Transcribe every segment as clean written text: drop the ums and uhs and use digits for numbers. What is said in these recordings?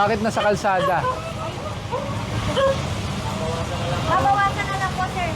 Bakit nasa kalsada? Babawasan na lang po, sir.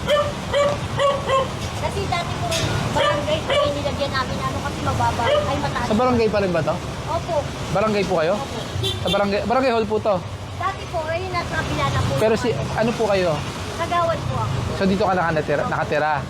Kasi dati po, barangay po yung nilagyan namin, ano kasi mababa, ay mataas. Sa barangay pa rin ba to? Opo. Barangay po kayo? Opo. Sa barangay hall po to. Dati po, ay nasa kabila na po. Pero si, ano po kayo? Kagawad po ako. So dito ka nakatira.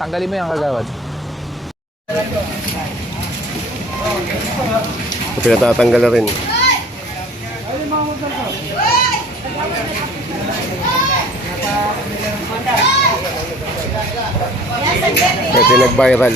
Tanggalin mo yung kagawad. Pinatatanggal na rin. Ito yung nag-viral.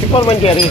Si Paul Jerry.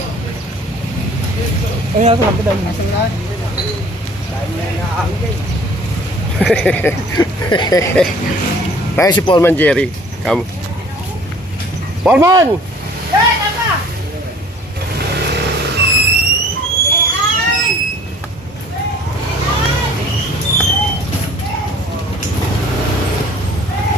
Ay, ito lang pala. Nasa lahat. Tayo si Paulman Jerry. Come. Paulman!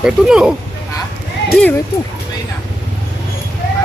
Ito na oh. Hindi, ito.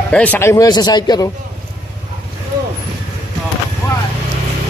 Sakay mo yan sa sidecar oh.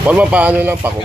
Paulman, paano lang pa ko?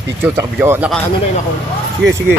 Picture, tsaka video. Naka-ano na yun ako. Sige, sige.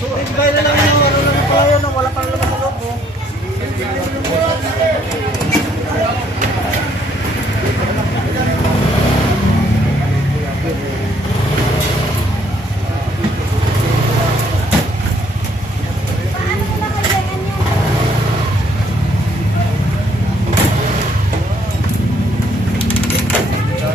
Ibigay na lang yung ano lang pala yun, wala pa naman sa loob mo.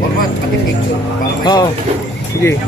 Paulman, ating picture. Oo. Sige.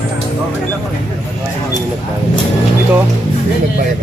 Dito? Nagbayad.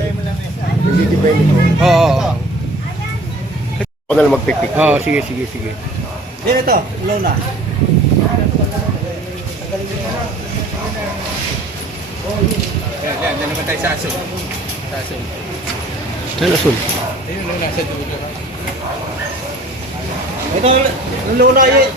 Hindi depende ko. Oo. Ako na lang magpipicture. Oo, sige, sige, sige. Dito ito, Luna. Yan naman tayo sa aso. Sa aso. Ano asul? Ayun, nung nasa dulo. Ito, Luna yun.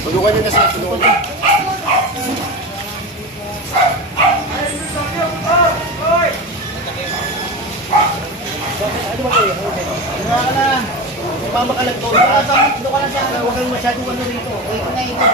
Tulungan nyo na sa tulungan nyo. Ano ba kayo? Ano ka na? Mama ka lang to. Ano ka lang sa ano? Huwag kang masyadong ano rito. Ito na ito.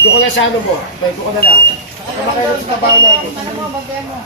Doon ka na sa ano mo. Doon ka na lang. Kumakain sa trabaho natin. Ano mo? Bagay mo.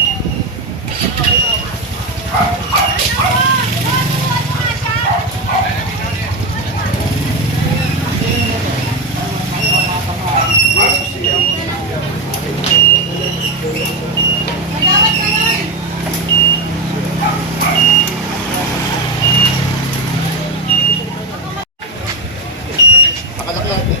Nakalak natin.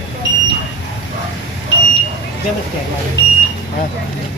Diyan mo si Kerman.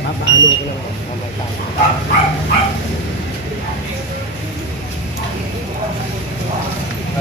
Papaano ko lang. Mamay tayo.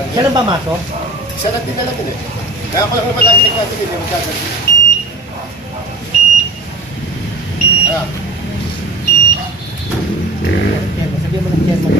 Siya lang ba maso? Isa lang din na lang yun eh. Kaya ko lang naman lagi natin yun. Yung magkagalit. Kerman, sabihin mo ng Kerman.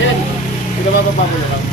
Yan. Pinabababa mo na lang.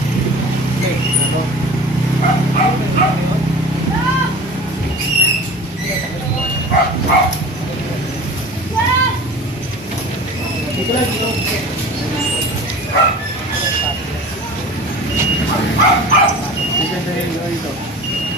Dito lang, dito.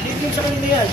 Dito sa kanila yan.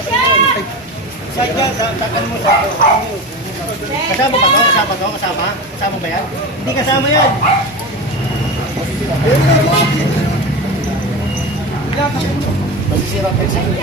Saan yan? Takan mo sa kasama ba to? Kasama to? Kasama? Kasama ba yan? Hindi kasama yan. Magsisira pa sa inyo.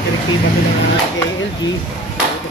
Direktiba ko ng KLG.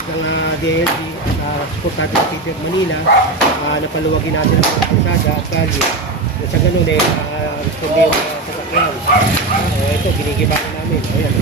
ng DLG na support natin ng PPF Manila, napaluwagin natin ang mga kalsada at kalye. Sa ganun responde yung sasakyan. Ito, ginigibahan namin. Ayan.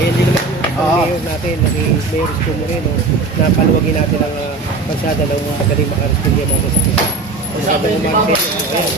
Ayan din naman ang mayor natin, naging Mayor Isko Moreno, na paluwagin natin ang kalsada ng mga magaling makaresponde mga sasakyan. Kalsada ng Marcelo, ayan,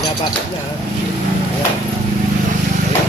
nabasag na. Ayan. Ayan.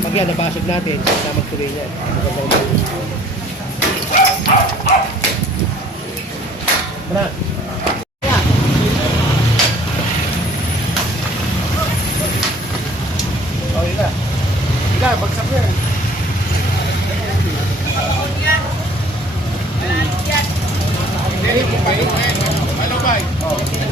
Pag yan, nabasag natin, na magtuloy niyan. Mana? Oh, ila. Ila, bagsak mo yan.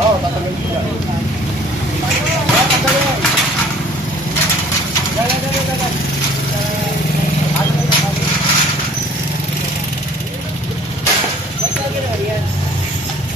Oh, tatanggalin ko yan.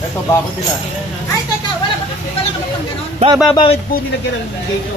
Ito, bako sila. Ay, teka, wala ka pang ganon? Bakit po nilagyan ng gate?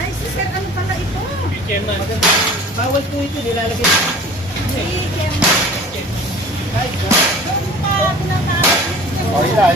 Ay, sir, ano pala ito? Bawal po ito, nilalagyan. Oh, ila.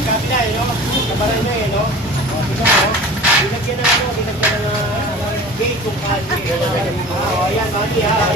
Kabila, no? Kabaran na, no? Tingnan mo. Nilagyan ng gate kung kasi. Ayan, mali ha.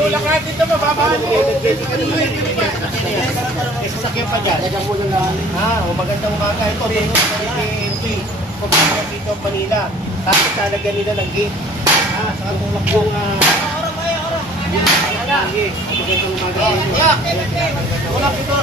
Tulak natin ito, mababahan mo. Sasakyan pa dyan. Magandang umaga. Ito, dito sa DMP. Pagkakas dito, Manila. Tapos talagyan nila ng gate. Sa katulak yung... Magandang umaga. Tulak ito,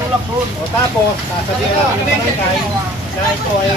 tulak doon. O tapos, sasabihin natin ng barangay na ito ay...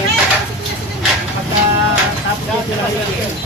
Tapos yung sila yung gate.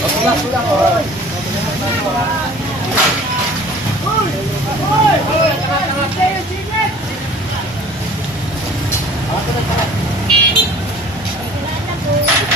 Tulak.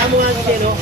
Amo nga kasi, no?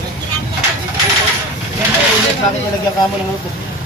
Bakit nilagyan ka mo ng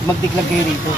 magdiklag kayo rito?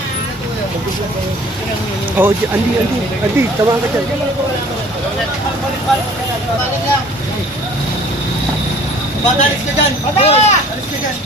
Oh, Andi, tama ka dyan. Alis ka dyan! Alis ka dyan!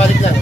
Balik lang.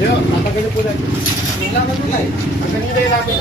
Yo, tatanggalin po na. Kailangan mo na eh. Tanggalin nyo na yung namin.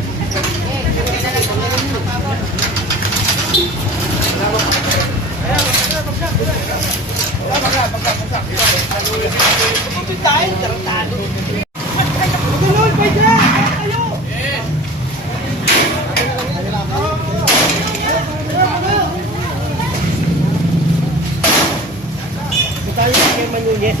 Tayo kay Manunes.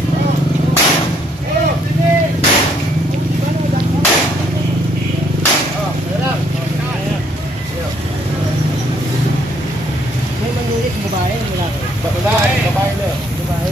May Manunes, babae, wala ko. Babae na. Babae.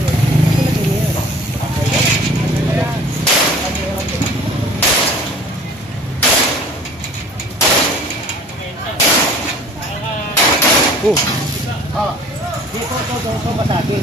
Dito, masagi.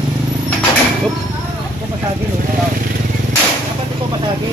Ito masagi, no? Dapat ito masagi.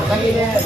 Masagi na yan.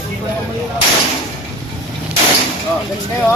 Oh, next kayo.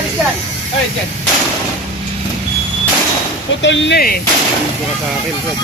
Ay, dyan. Putol na eh. Dito ka sa akin, Brad.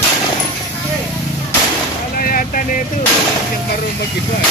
Wala yata na ito. Siyang marunong mag-iba eh.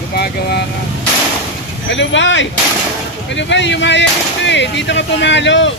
Gumagawa ka. Malubay! Malubay, yumaya dito eh. Dito ka pumalo.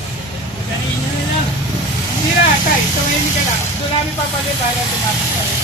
Hindi na, tay. Tumahimik ka lang. Doon namin papalit para tumakas ka rin.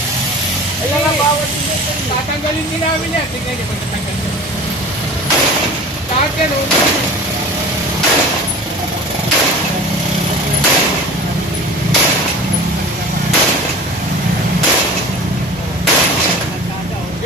Ayun nga, bawal din. Tatanggalin din namin yan. Tingnan niyo kung natanggal niyo. Lahat yan oh.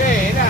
Okay, yan na.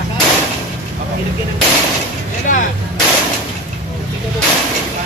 Yan na.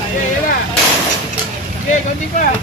Okay, yan na. Okay, konti pa.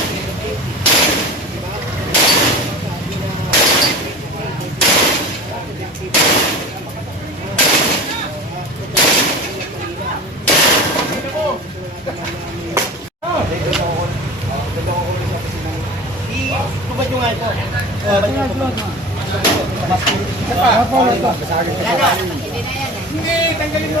Hindi, tanggalin mo.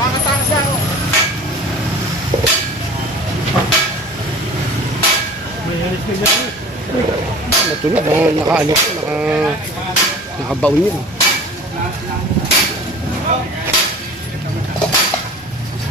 Nakakatakas ako. Natulog, naka-ano ko, nakabaon yun.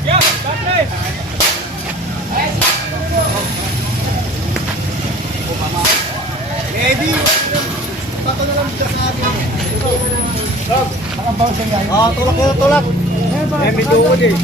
Yeah, bakit? Ready? Pato na lang sa atin. Nakabaw siya yan. Oo, tulak yun, tulak. May doon eh.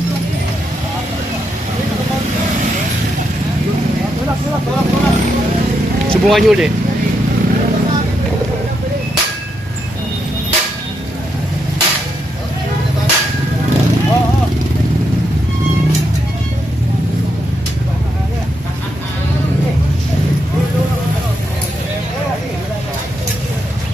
Subukan nyo ulit.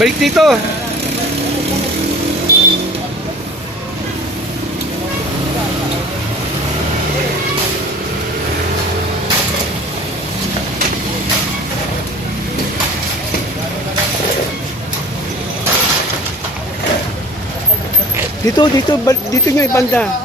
Balik dito. Dito nyo ibanda.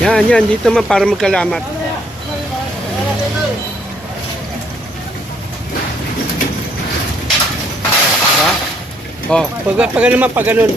Yan, dito man para magkalamat. Oh, pag naman, pag ganun.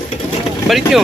Balik nyo.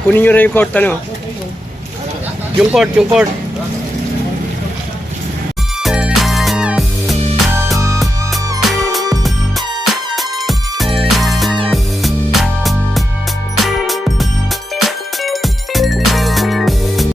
Kunin nyo na yung cord, ano? Yung cord.